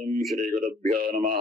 श्रीगुरुभ्यो नमः।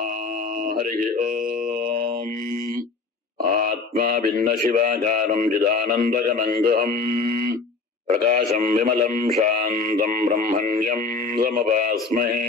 हरिः ओम्। आत्मा भिन्न शिवाकारं चिदानन्दघनं प्रकाशं विमलं शान्तं ब्रह्मण्यं समुपास्महे।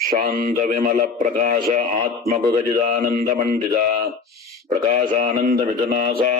शान्त विमल प्रकाश आत्मकुगचिदानन्दमण्डिता प्रकाशानन्दमिथुनासा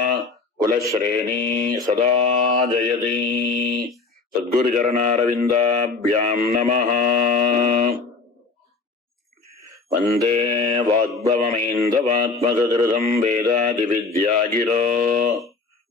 कुलश्रेणी सदा जयति। सद्गुरुचरणारविन्दाभ्यां नमः। वन्दे वाग्भवमेन्दवात्मसदृशं वेदादिविद्यागिरो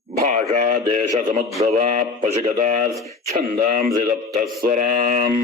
भाषा देशसमुद्भवा पशुगताश्छन्दांसि सप्तस्वरान्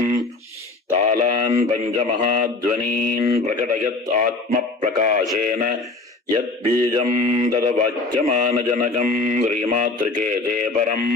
तालान् पञ्चमहाध्वनीन् प्रकटयत् आत्मप्रकाशेन यद्बीजं तद्वाक्यमानजनकं श्रीमातृकेते परम्।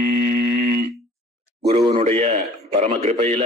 குருவனுடைய பரம கிருபையில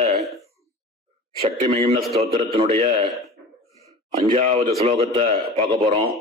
சக்தி மகிம்ன ஸ்தோத்திரத்தினுடைய 5வது ஸ்லோகத்தை பார்க்க போறோம்.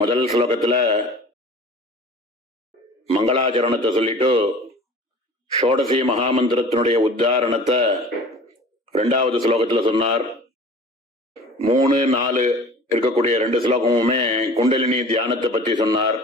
முதல் ஸ்லோகத்துல மங்களாச்சரணத்தை சொல்லிட்டு ஷோடசி மகாமந்திரத்தினுடைய உத்தாரணத்தை 2வது ஸ்லோகத்துல சொன்னார். 3, 4 இருக்கக்கூடிய 2 ஸ்லோகமுமே குண்டலினி தியானத்தை பத்தி சொன்னார்.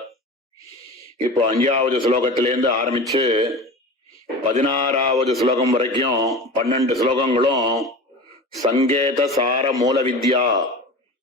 இப்போ 5வது ஸ்லோகத்திலேருந்து ஆரம்பிச்சு 16வது ஸ்லோகம் வரைக்கும் 12 ஸ்லோகங்களும் சங்கேத சார மூல வித்யா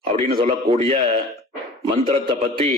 அப்படின்னு சொல்லக்கூடிய மந்திரத்தை பத்தி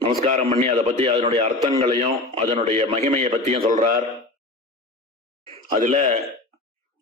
நமஸ்காரம் பண்ணி அதை பத்தி அதனுடைய அர்த்தங்களையும் அதனுடைய மகிமையை பத்தியும் சொல்றார். அதுல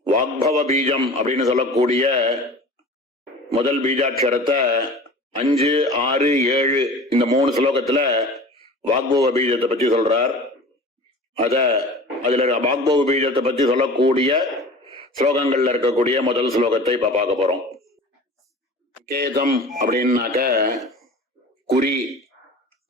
வாக்பவ பீஜம் அப்படின்னு சொல்லக்கூடிய முதல் பீஜாட்சரத்தை 5, 6, 7 இந்த 3 ஸ்லோகத்துல வாக்பவ பீஜத்தை பத்தி சொல்றார். அதுல வாக்பவ பீஜத்தை பத்தி சொல்லக்கூடிய ஸ்லோகங்கள்ல இருக்கக்கூடிய முதல் ஸ்லோகத்தை இப்ப பார்க்க போறோம். கேதம் அப்படின்னாக்க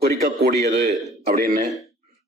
குறிக்கக்கூடியது அப்படின்னு,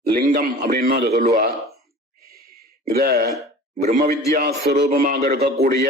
லிங்கம் அப்படின்னு அதை சொல்லுவா. இத பிரம்ம வித்யா ஸ்வரூபமாக இருக்கக்கூடிய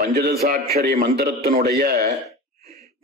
பஞ்சதசாட்சரி மந்திரத்தினுடைய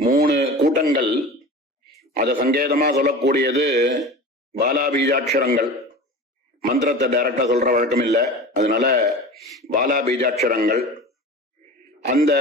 3 கூட்டங்கள், அதை சங்கேதமா சொல்லக்கூடியது பாலாபீஜாட்சரங்கள். மந்திரத்தை டைரக்டா சொல்ற வழக்கம் இல்லை, அதனால பாலாபீஜாட்சரங்கள். அந்த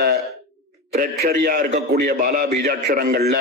திரட்சரியா இருக்கக்கூடிய பாலாபீஜாட்சரங்கள்ல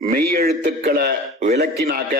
மெய்யெழுத்துக்களை விலக்கினாக்க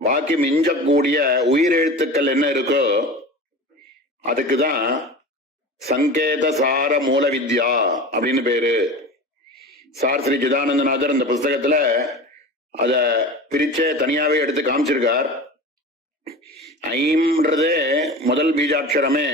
பாக்கி மிஞ்சக்கூடிய உயிரெழுத்துக்கள் என்ன இருக்கோ அதுக்குதான் சங்கேத சார மூல வித்யா அப்படின்னு பேரு. சார் ஸ்ரீ சிதானந்தநாதர் இந்த புஸ்தகத்துல அத பிரிச்சே தனியாவே எடுத்து காமிச்சிருக்கார். ஐம்ன்றதே முதல் பீஜாட்சரமே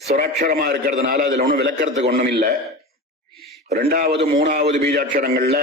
சுராட்சரமா இருக்கிறதுனால அதுல ஒன்றும் விளக்கறதுக்கு ஒண்ணும் இல்லை. 2வது 3வது பீஜாட்சரங்கள்ல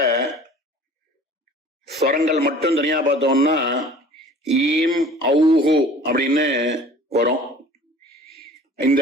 ஸ்வரங்கள் மட்டும் தனியா பார்த்தோம்னா ஈம் ஔஹு அப்படின்னு வரும். இந்த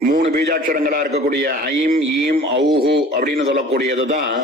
3 பீஜாட்சரங்களா இருக்கக்கூடிய ஐம் ஈம் ஔஹு அப்படின்னு சொல்லக்கூடியதுதான்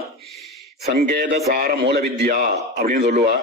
சங்கேத சார மூல வித்யா அப்படின்னு சொல்லுவா.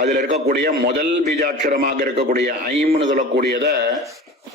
அதுல இருக்கக்கூடிய முதல் பீஜாட்சரமாக இருக்கக்கூடிய ஐம்னு சொல்லக்கூடியத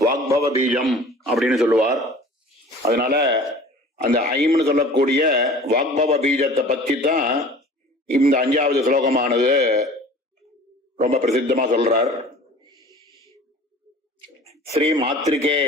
வாக்பவ பீஜம் அப்படின்னு சொல்லுவார். அதனால அந்த ஐம்னு சொல்லக்கூடிய வாக்பவ பீஜத்தை பத்தி தான் இந்த 5வது ஸ்லோகமானது ரொம்ப பிரசித்தமா சொல்றார். ஸ்ரீ மாத்ரிகே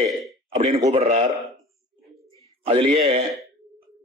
அப்படின்னு கூப்பிடுறார். அதுலயே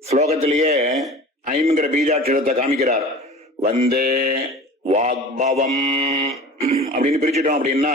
ஸ்லோகத்திலேயே ஐம்ங்கிற பீஜாட்சரத்தை காமிக்கிறார். வந்தே வாக்பவம் அப்படின்னு பிரிச்சுட்டோம் அப்படின்னா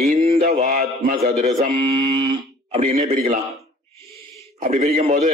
ஐந்தவாத்ம சதுரசம் அப்படின்னே பிரிக்கலாம். அப்படி பிரிக்கும் போது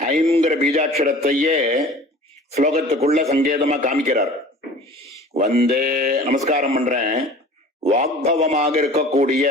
ஐம்ங்கிற பீஜாட்சரத்தையே ஸ்லோகத்துக்குள்ள சங்கேதமா காமிக்கிறார். வந்தே நமஸ்காரம் பண்றேன் வாக்பவமாக இருக்கக்கூடிய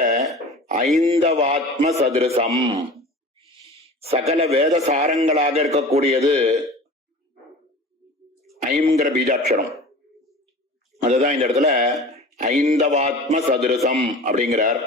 ஐந்தவாத்ம சதுரசம், சகல வேத சாரங்களாக இருக்கக்கூடியது ஐம்ங்கிற பீஜாட்சரம். அதுதான் இந்த இடத்துல ஐந்தவாத்ம சதுரசம் அப்படிங்கிறார்.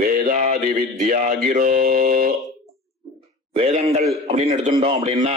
வேதாதி வித்யாகிரோ, வேதங்கள் அப்படின்னு எடுத்துட்டோம் அப்படின்னா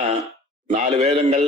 4 வேதங்கள்,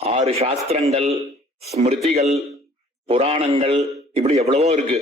6 சாஸ்திரங்கள், ஸ்மிருதிகள், புராணங்கள், இப்படி எவ்வளவோ இருக்கு.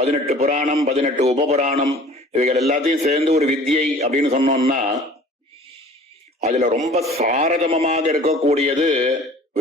18 புராணம், 18 உபபுராணம், இவைகள் எல்லாத்தையும் சேர்ந்து ஒரு வித்யை அப்படின்னு சொன்னோம்னா அதுல ரொம்ப சாரதமமாக இருக்கக்கூடியது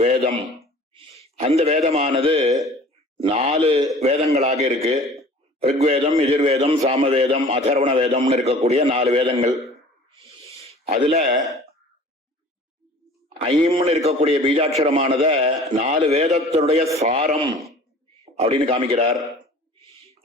வேதம். அந்த வேதமானது 4 வேதங்களாக இருக்கு. ரிக்வேதம், எஜுர்வேதம், சாமவேதம், அதர்வண வேதம்னு இருக்கக்கூடிய 4 வேதங்கள். அதுல ஐம்னு இருக்கக்கூடிய பீஜாட்சரமானத 4 வேதத்தினுடைய சாரம் அப்படின்னு காமிக்கிறார்.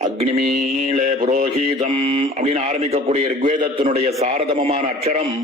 அக்னிமீலே புரோஹீதம் அப்படின்னு ஆரம்பிக்கக்கூடிய ரிக்வேதத்தினுடைய சாரதமமான அக்ஷரம்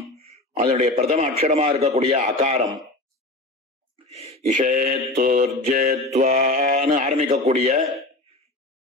அதனுடைய பிரதம அக்ஷரமா இருக்கக்கூடிய அகாரம். இஷேத்துர்ஜேத்வான்னு ஆரம்பிக்கக்கூடிய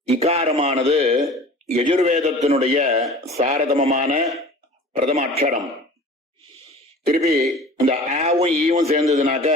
இகாரமானது யஜுர்வேதத்தினுடைய சாரதமமான பிரதம அக்ஷரம். திருப்பி இந்த ஆவும் ஈவும் சேர்ந்ததுனாக்க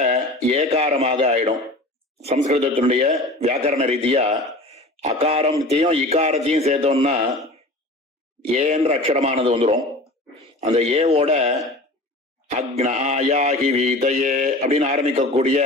ஏகாரமாக ஆயிடும். சம்ஸ்கிருதத்தினுடைய வியாக்கரண ரீதியா அகாரத்தையும் இகாரத்தையும் சேர்த்தோம்னா ஏன்ற அக்ஷரமானது வந்துடும். அந்த ஏவோட அக்னாயாகி வீதையே அப்படின்னு ஆரம்பிக்கக்கூடிய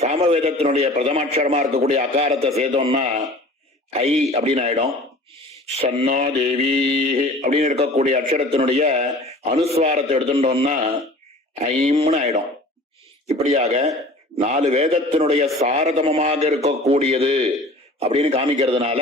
சாமவேதத்தினுடைய பிரதமாட்சரமா இருக்கக்கூடிய அகாரத்தை சேர்த்தோம்னா ஐ அப்படின்னு ஆயிடும். சன்னோ தேவி அப்படின்னு இருக்கக்கூடிய அக்ஷரத்தினுடைய அனுஸ்வாரத்தை எடுத்துட்டோம்னா ஐம்னு ஆயிடும். இப்படியாக 4 வேதத்தினுடைய சாரதமமாக இருக்கக்கூடியது அப்படின்னு காமிக்கிறதுனால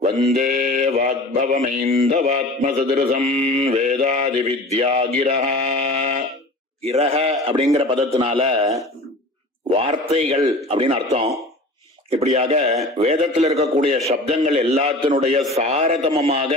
வந்தே வாக்பவமைந்த வாத்மசதுருசம் வேதாதி வித்யா கிரஹ. கிரஹ அப்படிங்கிற பதத்தினால வார்த்தைகள் அப்படின்னு அர்த்தம். இப்படியாக வேதத்தில் இருக்கக்கூடிய சப்தங்கள் எல்லாத்தினுடைய சாரதமமாக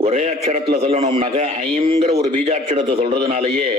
ஒரே அக்ஷரத்துல சொல்லணும்னாக்க ஐங்கிற ஒரு பீஜாட்சரத்தை சொல்றதுனாலயே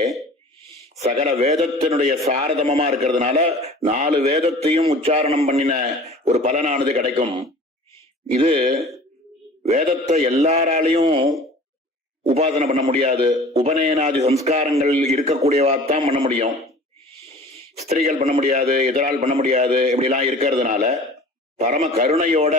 சகல வேதத்தினுடைய சாரதமமா இருக்கிறதுனால 4 வேதத்தையும் உச்சாரணம் பண்ணின ஒரு பலனானது கிடைக்கும். இது வேதத்தை எல்லாராலையும் உபாசனை பண்ண முடியாது. உபநயனாதி சம்ஸ்காரங்கள் இருக்கக்கூடியவாத்தான் பண்ண முடியும். ஸ்திரீகள் பண்ண முடியாது, இதரால் பண்ண முடியாது. இப்படிலாம் இருக்கிறதுனால பரம கருணையோட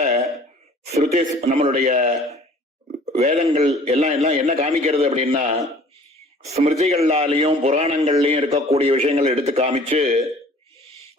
ஸ்ருதி நம்மளுடைய வேதங்கள் எல்லாம் எல்லாம் என்ன காமிக்கிறது அப்படின்னா ஸ்மிருதிகளாலையும் புராணங்கள்லையும் இருக்கக்கூடிய விஷயங்கள் எடுத்து காமிச்சு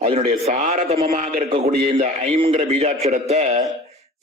அதனுடைய சாரதமமாக இருக்கக்கூடிய இந்த ஐம்ங்கிற பீஜாட்சரத்தை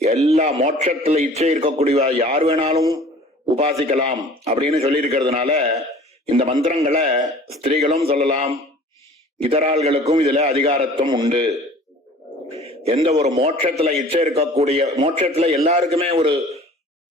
எல்லா மோட்சத்துல இச்சை இருக்கக்கூடிய யார் வேணாலும் உபாசிக்கலாம் அப்படின்னு சொல்லி இருக்கிறதுனால இந்த மந்திரங்களை ஸ்திரீகளும் சொல்லலாம், இதராள்களுக்கும் இதுல அதிகாரத்துவம் உண்டு. எந்த ஒரு மோட்சத்துல இச்சை இருக்கக்கூடிய மோட்சத்துல எல்லாருக்குமே ஒரு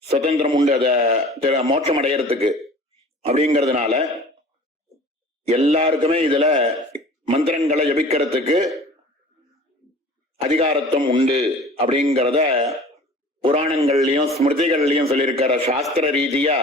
சுதந்திரம் உண்டு அத மோட்சம் அடையறதுக்கு. அப்படிங்கிறதுனால எல்லாருக்குமே இதுல மந்திரங்களை ஜபிக்கிறதுக்கு அதிகாரத்துவம் உண்டு அப்படிங்கிறத புராணங்கள்லயும் ஸ்மிருதிகள்லயும் சொல்லியிருக்கிற சாஸ்திர ரீதியா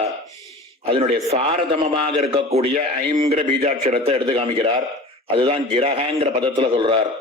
அதனுடைய சாரதமமாக இருக்கக்கூடிய ஐம்ங்கிற பீஜாட்சரத்தை எடுத்து காமிக்கிறார். அதுதான் கிரகங்கிற பதத்துல சொல்றார்.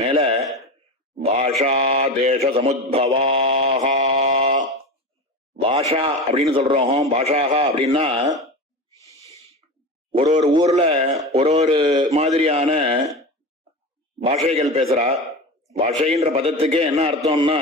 மேல பாஷா தேச சமுத்பவாஹா, பாஷா அப்படின்னு சொல்றோம். பாஷாகா அப்படின்னா ஒரு ஒரு ஊர்ல ஒரு ஒரு மாதிரியான பாஷைகள் பேசுறா. பாஷைன்ற பதத்துக்கே என்ன அர்த்தம்னா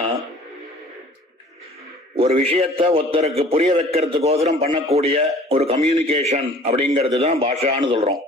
ஒரு விஷயத்த ஒருத்தருக்கு புரிய வைக்கிறதுக்கோசரம் பண்ணக்கூடிய ஒரு கம்யூனிகேஷன் அப்படிங்கிறது தான் பாஷான்னு சொல்றோம்.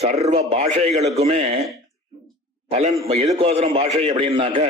சர்வ பாஷைகளுக்குமே பலன் எதுக்கோசரம் பாஷை அப்படின்னாக்க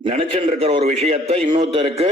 நினைச்சுட்டு இருக்கிற ஒரு விஷயத்தை இன்னொருத்தருக்கு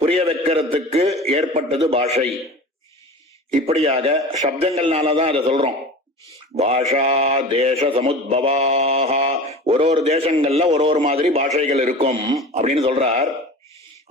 புரிய வைக்கிறதுக்கு ஏற்பட்டது பாஷை. இப்படியாக சப்தங்கள்னாலதான் அதை சொல்றோம். பாஷா தேச சமுத்பவாஹா, ஒரு ஒரு தேசங்கள்ல ஒரு ஒரு மாதிரி பாஷைகள் இருக்கும் அப்படின்னு சொல்றார்.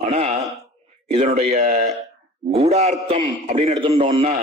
ஆனா இதனுடைய கூடார்த்தம் அப்படின்னு எடுத்துட்டோம்னா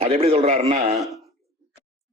அது எப்படி சொல்றாருன்னா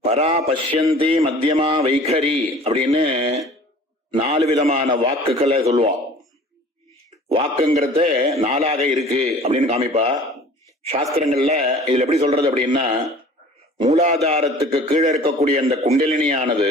பரா பஷ்யந்தி மத்தியமா வைகரி அப்படின்னு 4 விதமான வாக்குகளை சொல்லுவோம். வாக்குங்கிறது 4ஆக இருக்கு அப்படின்னு காமிப்பா. சாஸ்திரங்கள்ல இதுல எப்படி சொல்றது அப்படின்னா மூலாதாரத்துக்கு கீழே இருக்கக்கூடிய அந்த குண்டலினியானது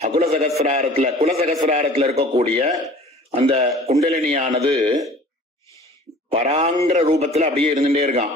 குலசகசிராரத்துல இருக்கக்கூடிய அந்த குண்டலினியானது பராங்கிற ரூபத்துல அப்படியே இருந்துட்டே இருக்கான்.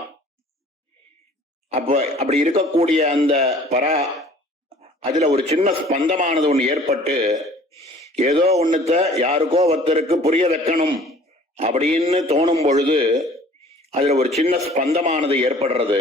அப்ப அப்படி இருக்கக்கூடிய அந்த பரா அதுல ஒரு சின்ன ஸ்பந்தமானது ஒண்ணு ஏற்பட்டு ஏதோ ஒண்ணுத்த யாருக்கோ ஒருத்தருக்கு புரிய வைக்கணும் அப்படின்னு தோணும் பொழுது அதுல ஒரு சின்ன ஸ்பந்தமானது ஏற்படுறது.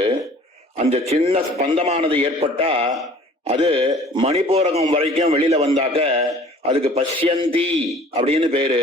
அந்த சின்ன ஸ்பந்தமானது ஏற்பட்டா அது மணிபூரகம் வரைக்கும் வெளியில வந்தாக்க அதுக்கு பஷ்யந்தி அப்படின்னு பேரு.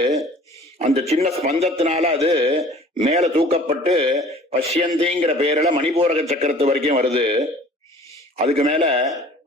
அந்த சின்ன ஸ்பந்தத்தினால அது மேல தூக்கப்பட்டு பஷ்யந்திங்கிற பேர்ல மணிபூரக சக்கரத்து வரைக்கும் வருது. அதுக்கு மேல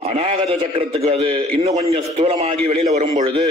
அநாகத சக்கரத்துக்கு அது இன்னும் கொஞ்சம் ஸ்தூலமாகி வெளியில வரும் பொழுது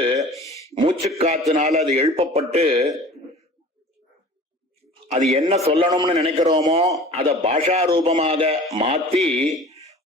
மூச்சு காத்தினால அது எழுப்பப்பட்டு அது என்ன சொல்லணும்னு நினைக்கிறோமோ அதை பாஷா ரூபமாக மாத்தி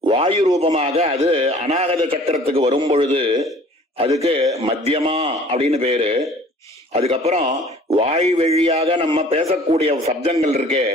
வாயு ரூபமாக அது அநாகத சக்கரத்துக்கு வரும் பொழுது அதுக்கு மத்தியமா அப்படின்னு பேரு. அதுக்கப்புறம் வாய் வழியாக நம்ம பேசக்கூடிய சப்தங்கள் இருக்கு,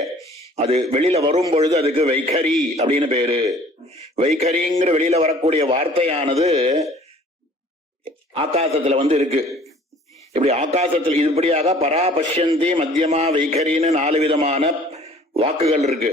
அது வெளியில வரும் பொழுது அதுக்கு வைகரி அப்படின்னு பேரு. வைகரிங்கிற வெளியில வரக்கூடிய வார்த்தையானது ஆகாசத்துல இருக்கு. இப்படி ஆகாசத்தில் இப்படியாக பரா பஷ்யந்தி மத்தியமா வைகரின்னு 4 விதமான வாக்குகள் இருக்கு.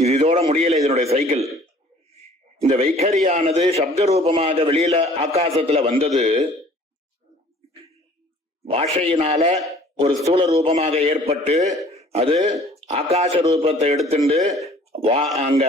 இது இதோட முடியல இதனுடைய சைக்கிள். இந்த வைகரியானது சப்த ரூபமாக வெளியில ஆகாசத்துல வந்தது, பாஷையினால ஒரு ஸ்தூல ரூபமாக ஏற்பட்டு அது ஆகாச ரூபத்தை எடுத்துட்டு அங்க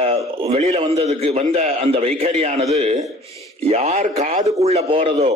வெளியில வந்த அந்த வைகரியானது யார் காதுக்குள்ள போறதோ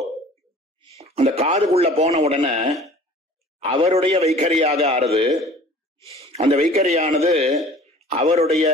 அந்த காதுக்குள்ள போன உடனே அவருடைய வைகரியாக ஆறுது. அந்த வைகரியானது அவருடைய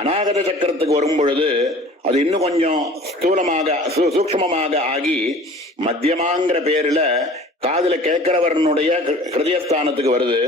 அநாகத சக்கரத்துக்கு வரும் பொழுது அது இன்னும் கொஞ்சம் ஸ்தூலமாக சூக்ஷ்மமாக ஆகி மத்தியமாங்கிற பேர்ல காதுல கேட்கிறவனுடைய ஹிருதயஸ்தானத்துக்கு வருது.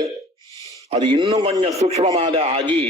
அது இன்னும் கொஞ்சம் சூக்ஷ்மமாக ஆகி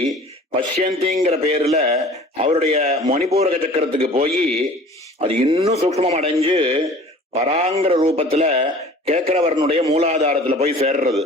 பஷ்யந்திங்கிற பேர்ல அவருடைய மணிபூரக சக்கரத்துக்கு போய் அது இன்னும் சூக்ஷ்மம் அடைஞ்சு பராங்கிற ரூபத்துல கேட்கிறவனுடைய மூலாதாரத்துல போய் சேர்றது.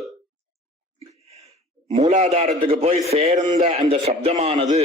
மூலாதாரத்துக்கு போய் சேர்ந்த அந்த சப்தமானது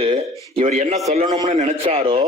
இவர் என்ன சொல்லணும்னு நினைச்சாரோ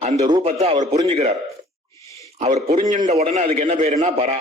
அந்த ரூபத்தை அவர் புரிஞ்சுக்கிறார். அவர் புரிஞ்சின்ற உடனே அதுக்கு என்ன பேருன்னா பரா.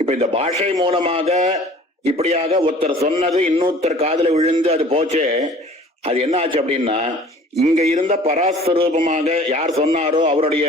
இப்ப இந்த பாஷை மூலமாக இப்படியாக ஒருத்தர் சொன்னது இன்னொருத்தர் காதுல விழுந்து அது போச்சே, அது என்ன ஆச்சு அப்படின்னா இங்க இருந்த பராஸ்வரூபமாக யார் சொன்னாரோ அவருடைய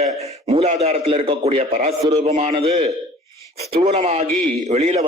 மூலாதாரத்தில் இருக்கக்கூடிய பராஸ்வரூபமானது ஸ்தூலமாகி வெளியில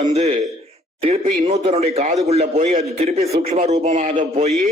திருப்பி இன்னொருத்தருடைய காதுக்குள்ள போய் அது திருப்பி சூக்ஷ்ம ரூபமாக போய்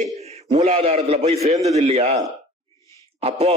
மூலாதாரத்துல போய் சேர்ந்தது இல்லையா? அப்போ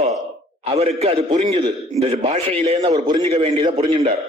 அவருக்கு அது புரிஞ்சுது. இந்த பாஷையிலேருந்து அவர் புரிஞ்சுக்க வேண்டியதை புரிஞ்சுட்டார்.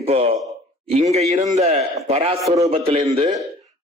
இப்போ இங்க இருந்த பராஸ்வரூபத்திலிருந்து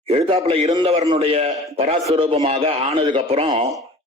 எழுத்தாப்புல இருந்தவரனுடைய பராஸ்வரூபமாக ஆனதுக்கு அப்புறம்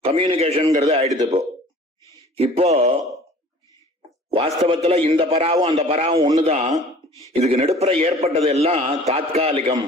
கம்யூனிகேஷன்ங்கிறது ஆயிடுது. இப்போ வாஸ்தவத்துல இந்த பராவும் அந்த பராவும் ஒண்ணுதான். இதுக்கு நடுப்புற ஏற்பட்டது எல்லாம் தாத்காலிகம்.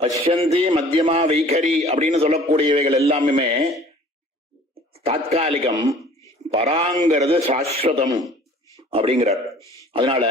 பஷ்யந்தி மத்தியமா வைகரி அப்படின்னு சொல்லக்கூடியவைகள் எல்லாமே தாத்காலிகம். பராங்கிறது சாஸ்வதம் அப்படிங்கிறார். அதனால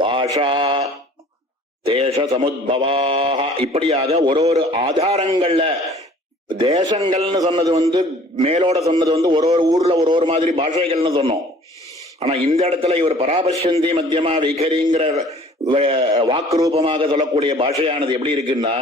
பாஷா தேச சமுத்பவாக இப்படியாக ஒரு ஆதாரங்கள்ல தேசங்கள்னு சொன்னது மேலோட சொன்னது ஒரு ஊர்ல ஒரு மாதிரி பாஷைகள்னு சொன்னோம். ஆனா இந்த இடத்துல இவர் பராபஷ்யந்தி மத்தியமா வைகரிங்கிற வாக்கு ரூபமாக சொல்லக்கூடிய பாஷையானது எப்படி இருக்குன்னா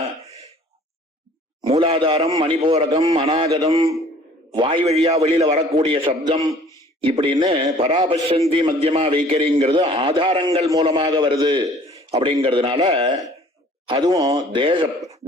மூலாதாரம் மணிபூரகம் அநாகதம் வாய் வழியா வெளியில வரக்கூடிய சப்தம் இப்படின்னு பராபஷ்யந்தி மத்தியமா வைகரிங்கிறது ஆதாரங்கள் மூலமாக வருது. அப்படிங்கிறதுனால அதுவும்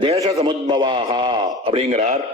தேச சமுத்பவாக அப்படிங்கிறார்.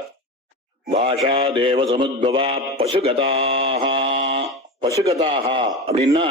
பாஷா தேவ சமுத்பவா பசுகதாக. பசுகதாக அப்படின்னா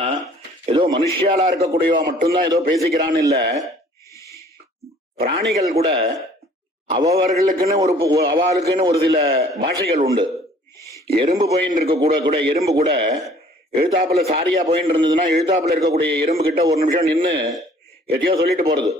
ஏதோ மனுஷியாலா இருக்கக்கூடியவா மட்டும்தான் ஏதோ பேசிக்கிறான்னு இல்ல, பிராணிகள் கூட அவர்களுக்குன்னு அவளுக்குன்னு ஒரு சில பாஷைகள் உண்டு. எறும்பு போயின்னு இருக்க கூட எறும்பு கூட எழுத்தாப்புல சாரியா போயின்னு இருந்ததுன்னா எழுத்தாப்புல இருக்கக்கூடிய எறும்பு கிட்ட ஒரு நிமிஷம் நின்று எதையோ சொல்லிட்டு போறது.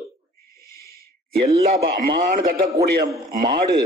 எல்லா மாடு கத்தக்கூடிய மாடு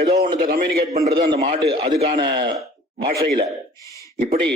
ஏதோ ஒன்றத்தை கம்யூனிகேட் பண்றது அந்த மாடு அதுக்கான பாஷையில. இப்படி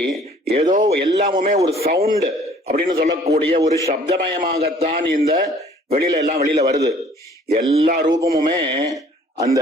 ஏதோ எல்லாமுமே ஒரு சவுண்ட் அப்படின்னு சொல்லக்கூடிய ஒரு சப்தமயமாகத்தான் இந்த வெளியில வருது. எல்லா ரூபமுமே அந்த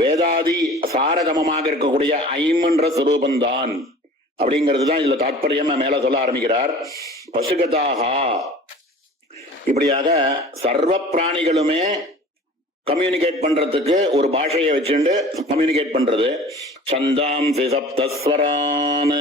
வேதாதி சாரகமமாக இருக்கக்கூடிய ஐமன்ற சுரூபந்தான் அப்படிங்கிறது தான் இதுல தாற்பயம் மேல சொல்ல ஆரம்பிக்கிறார். பசுகதாக இப்படியாக சர்வ பிராணிகளுமே கம்யூனிகேட் பண்றதுக்கு ஒரு பாஷையை வச்சுட்டு கம்யூனிகேட் பண்றது. சந்தாம்சி சப்தஸ்வரான்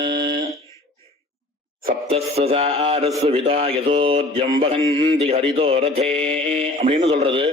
சப்தஸ்வசாரஸ்விதாயசோத்யம் வஹந்தி ஹரிதோ ரதே அப்படின்னு சொல்றது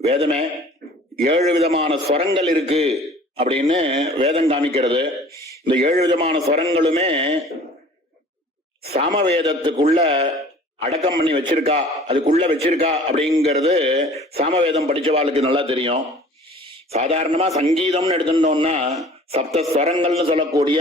வேதமே. 7 விதமான ஸ்வரங்கள் இருக்கு அப்படின்னு வேதம் காமிக்கிறது. இந்த 7 விதமான ஸ்வரங்களுமே சாமவேதத்துக்குள்ள அடக்கம் பண்ணி வச்சிருக்கா, அதுக்குள்ள வச்சிருக்கா அப்படிங்கிறது சாமவேதம் படிச்சவாளுக்கு நல்லா தெரியும். சாதாரணமா சங்கீதம்னு எடுத்துட்டோம்னா சப்தஸ்வரங்கள்னு சொல்லக்கூடிய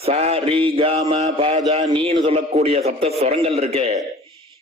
ச ரி க ம ப த நீன்னு சொல்லக்கூடிய சப்தஸ்வரங்கள் இருக்கு.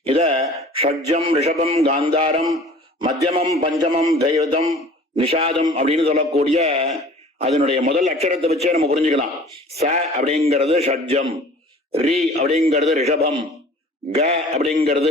இத ஷட்ஜம் ரிஷபம் காந்தாரம் மத்தியமம் பஞ்சமம் தெய்வதம் நிஷாதம் அப்படின்னு சொல்லக்கூடிய அதனுடைய முதல் அக்ஷரத்தை வச்சே நம்ம புரிஞ்சுக்கலாம். ச அப்படிங்கிறது ஷட்ஜம், ரி அப்படிங்கிறது ரிஷபம், க அப்படிங்கிறது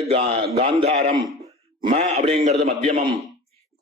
காந்தாரம், ம அப்படிங்கிறது மத்தியமம்,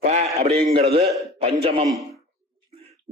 ப அப்படிங்கிறது பஞ்சமம்,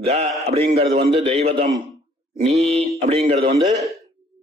த அப்படிங்கிறது தெய்வதம், நீ அப்படிங்கிறது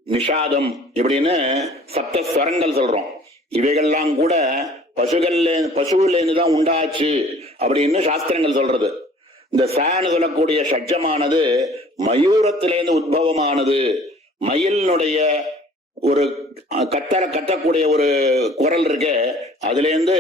நிஷாதம். இப்படின்னு சப்தஸ்வரங்கள் சொல்றோம். இவைகள்லாம் கூட பசுவிலேருந்து தான் உண்டாச்சு அப்படின்னு சாஸ்திரங்கள் சொல்றது. இந்த சான்னு சொல்லக்கூடிய ஷட்ஜமானது மயூரத்திலேருந்து உத்பவமானது. மயிலினுடைய ஒரு கத்தக்கூடிய ஒரு குரல் இருக்கு, அதுல இருந்து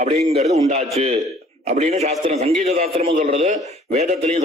அப்படிங்கிறது உண்டாச்சு அப்படின்னு சாஸ்திரம், சங்கீத சாஸ்திரமும் சொல்றது, வேதத்திலையும்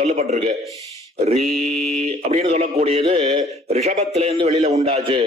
சொல்லப்பட்டிருக்கு. ரீ அப்படின்னு சொல்லக்கூடியது ரிஷபத்திலேருந்து வெளியில உண்டாச்சு.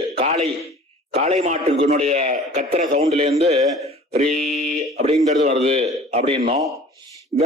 காளை மாட்டுக்குனுடைய கத்திர சவுண்ட்ல இருந்து ரீ அப்படிங்கிறது வருது அப்படின்னும், க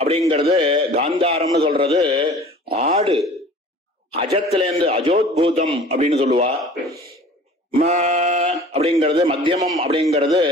அப்படிங்கிறது காந்தாரம்னு சொல்றது ஆடு, அஜத்திலேருந்து அஜோத்பூதம் அப்படின்னு சொல்லுவா. ம அப்படிங்கிறது மத்தியமம் அப்படிங்கிறது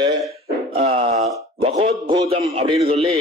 வகோத்பூதம் அப்படின்னு சொல்லி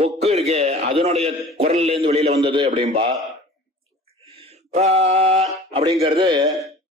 கொக்கு இருக்கு, அதனுடைய குரல்ல இருந்து வெளியில வந்தது அப்படின்பா. ப அப்படிங்கிறது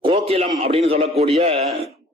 கோகிலம் அப்படின்னு சொல்லக்கூடிய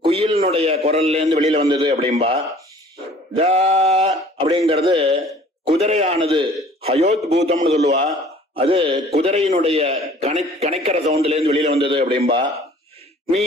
குயிலினுடைய குரல்ல இருந்து வெளியில வந்தது அப்படின்பா. த அப்படிங்கிறது குதிரையானது ஹயோத்பூதம்னு சொல்லுவா, அது குதிரையினுடைய கணைக்கிற சவுண்ட்ல இருந்து வெளியில வந்தது அப்படின்பா. நீ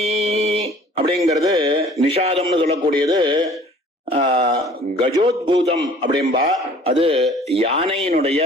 அப்படிங்கிறது நிஷாதம்னு சொல்லக்கூடியது கஜோத்பூதம் அப்படின்பா, அது யானையினுடைய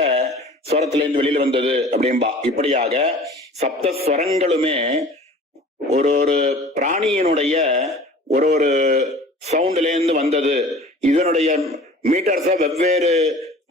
ஸ்வரத்திலிருந்து வெளியில வந்தது அப்படின்பா. இப்படியாக சப்தஸ்வரங்களுமே ஒரு பிராணியினுடைய ஒரு சவுண்ட்ல இருந்து வந்தது. இதனுடைய மீட்டர்ஸ வெவ்வேறு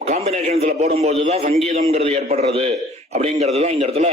காம்பினேஷன்ஸ்ல போடும்போதுதான் சங்கீதம்ங்கிறது ஏற்படுறது அப்படிங்கிறது தான் இந்த இடத்துல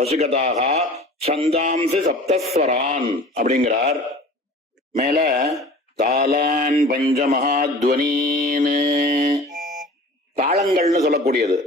பசுகதாக சந்தாம்சி சப்தஸ்வரான் அப்படிங்கிறார். மேல தாளான் பஞ்சமஹாத்வனீன், தாளங்கள்னு சொல்லக்கூடியது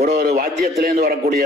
ஒரு வாத்தியத்திலேருந்து வரக்கூடிய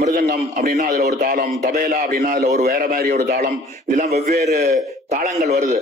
மிருதங்கம் அப்படின்னா அதுல ஒரு தாளம், தபேலா அப்படின்னா அதுல ஒரு வேற மாதிரி ஒரு தாளம், இதெல்லாம் வெவ்வேறு தாளங்கள் வருது.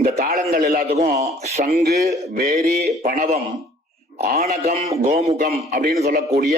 இந்த தாளங்கள் எல்லாத்துக்கும் சங்கு, பேரி, பணவம், ஆனகம், கோமுகம் அப்படின்னு சொல்லக்கூடிய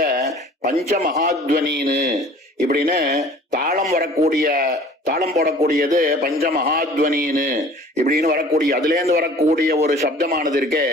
பஞ்ச மகாத்வனின்னு இப்படின்னு தாளம் போடக்கூடியது பஞ்ச மகாத்வனின்னு இப்படின்னு வரக்கூடிய, அதுல இருந்து வரக்கூடிய ஒரு சப்தமானது இருக்கே,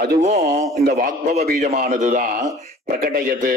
அதுவும் இந்த வாக்பவ பீஜமானதுதான். பிரகடயத்து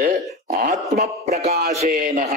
ஆத்ம பிரகாசேன,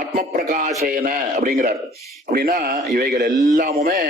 ஆத்ம பிரகாசேன அப்படிங்கிறார். அப்படின்னா இவைகள் எல்லாமுமே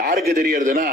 யாருக்கு தெரியறதுன்னா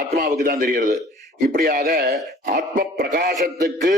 ஆத்மாவுக்கு தான் தெரியறது. இப்படியாக ஆத்ம பிரகாசத்துக்கு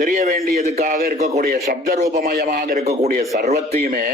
தெரிய வேண்டியதுக்காக இருக்கக்கூடிய சப்த ரூபமயமாக இருக்கக்கூடிய சர்வத்தையுமே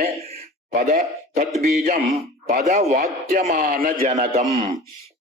தத் பீஜம் பத வாக்கியமான ஜனகம்,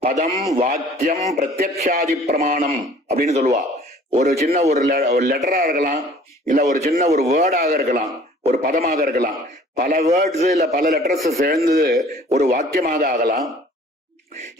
பதம் வாக்கியம் பிரத்யக்ஷாதி பிரமாணம் அப்படின்னு சொல்லுவா. ஒரு சின்ன ஒரு லெட்டரா இருக்கலாம், இல்ல ஒரு சின்ன ஒரு வேர்டாக இருக்கலாம், ஒரு பதமாக இருக்கலாம். பல வேர்ட்ஸ் இல்ல பல லெட்டர்ஸ் சேர்ந்து ஒரு வாக்கியமாக ஆகலாம்.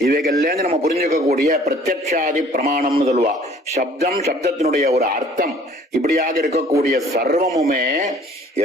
இவைகள்ல இருந்து நம்ம புரிஞ்சுக்கக்கூடிய பிரத்யக்ஷாதி பிரமாணம்னு சொல்லுவா. சப்தத்தினுடைய ஒரு அர்த்தம், இப்படியாக இருக்கக்கூடிய சர்வமுமே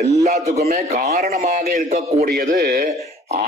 எல்லாத்துக்குமே காரணமாக இருக்கக்கூடியது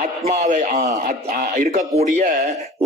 ஆத்மாவை இருக்கக்கூடிய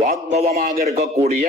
வாக்பவமாக இருக்கக்கூடிய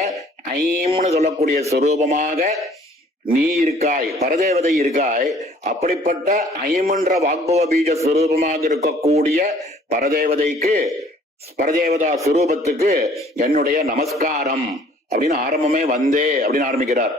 ஐம்னு சொல்லக்கூடிய ஸ்வரூபமாக நீ இருக்காய், பரதேவதை இருக்காய். அப்படிப்பட்ட ஐம்ன்ற வாக்பவ பீஜ ஸ்வரூபமாக இருக்கக்கூடிய பரதேவதா சுரூபத்துக்கு என்னுடைய நமஸ்காரம் அப்படின்னு ஆரம்பமே வந்தே அப்படின்னு ஆரம்பிக்கிறார்.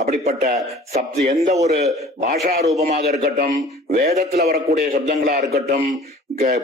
அப்படிப்பட்ட எந்த ஒரு பாஷா ரூபமாக இருக்கட்டும், வேதத்துல வரக்கூடிய சப்தங்களா இருக்கட்டும்,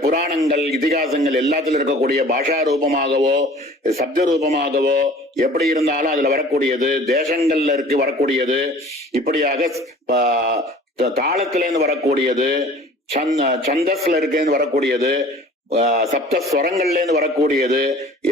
புராணங்கள் இதிகாசங்கள் எல்லாத்துல இருக்கக்கூடிய பாஷா ரூபமாகவோ சப்த ரூபமாகவோ எப்படி இருந்தாலும் அதுல வரக்கூடியது, தேசங்கள்ல வரக்கூடியது, இப்படியாக தாளத்திலேருந்து வரக்கூடியது, சந்தஸ்ல இருந்து வரக்கூடியது, சப்தஸ்வரங்கள்ல இருந்து வரக்கூடியது,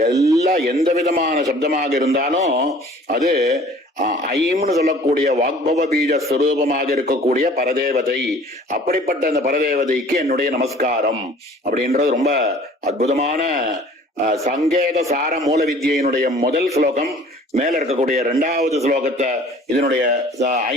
எல்லாம் எந்த விதமான சப்தமாக இருந்தாலும் அது ஐம்னு சொல்லக்கூடிய வாக்பவ பீஜ ஸ்வரூபமாக இருக்கக்கூடிய பரதேவதை. அப்படிப்பட்ட அந்த பரதேவதைக்கு என்னுடைய நமஸ்காரம் அப்படின்றது ரொம்ப அற்புதமான சங்கேத சார மூல வித்யினுடைய முதல் ஸ்லோகம். மேல இருக்கக்கூடிய 2வது ஸ்லோகத்தை, இதனுடைய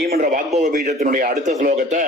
ஐம்ன்ற வாக்பவ பீஜத்தினுடைய அடுத்த ஸ்லோகத்தை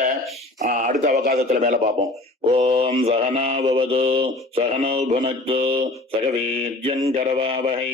அடுத்த அவகாசத்துல மேல பார்ப்போம். ஓம் சகனா பவது சகனோ புனக்து சக வீர்யங்கரவாவஹை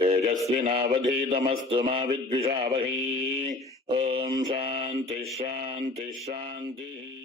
தேஜஸ்வினாவதீதமஸ்து மா வித்விஷாவஹை. ஓம் சாந்தி ஷாந்தி ஷாந்தி.